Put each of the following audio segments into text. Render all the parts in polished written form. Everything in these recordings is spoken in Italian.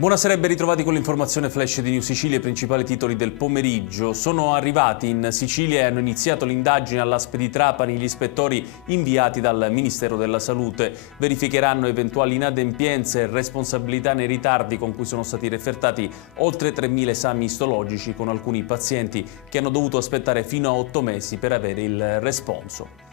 Buonasera e ben ritrovati con l'informazione flash di New Sicilia. I principali titoli del pomeriggio. Sono arrivati in Sicilia e hanno iniziato l'indagine all'Aspe di Trapani. Gli ispettori inviati dal Ministero della Salute verificheranno eventuali inadempienze e responsabilità nei ritardi con cui sono stati refertati oltre 3.000 esami istologici, con alcuni pazienti che hanno dovuto aspettare fino a 8 mesi per avere il responso.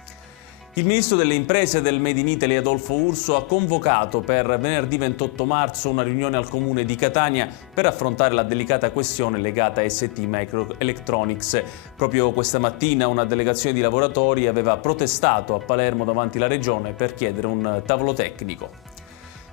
Il ministro delle imprese e del Made in Italy Adolfo Urso ha convocato per venerdì 28 marzo una riunione al comune di Catania per affrontare la delicata questione legata a ST Microelectronics. Proprio questa mattina una delegazione di lavoratori aveva protestato a Palermo davanti alla regione per chiedere un tavolo tecnico.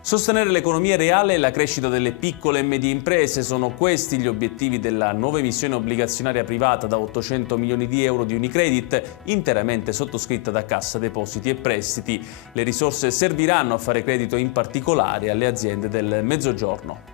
Sostenere l'economia reale e la crescita delle piccole e medie imprese sono questi gli obiettivi della nuova emissione obbligazionaria privata da 800 milioni di euro di Unicredit, interamente sottoscritta da Cassa Depositi e Prestiti. Le risorse serviranno a fare credito in particolare alle aziende del Mezzogiorno.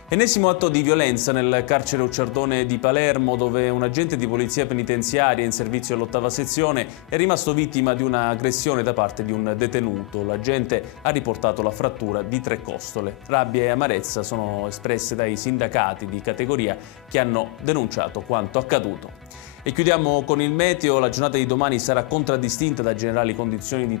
Ennesimo atto di violenza nel carcere Ucciardone di Palermo, dove un agente di polizia penitenziaria in servizio all'8ª sezione è rimasto vittima di un'aggressione da parte di un detenuto. L'agente ha riportato la frattura di 3 costole. Rabbia e amarezza sono espresse dai sindacati di categoria che hanno denunciato quanto accaduto. E chiudiamo con il meteo. La giornata di domani sarà contraddistinta da generali condizioni di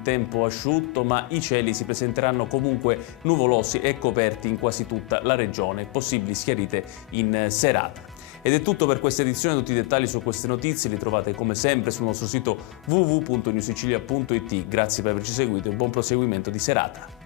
tempo asciutto, ma i cieli si presenteranno comunque nuvolosi e coperti in quasi tutta la regione, possibili schiarite in serata. Ed è tutto per questa edizione. Tutti i dettagli su queste notizie li trovate come sempre sul nostro sito www.newsicilia.it. Grazie per averci seguito e buon proseguimento di serata.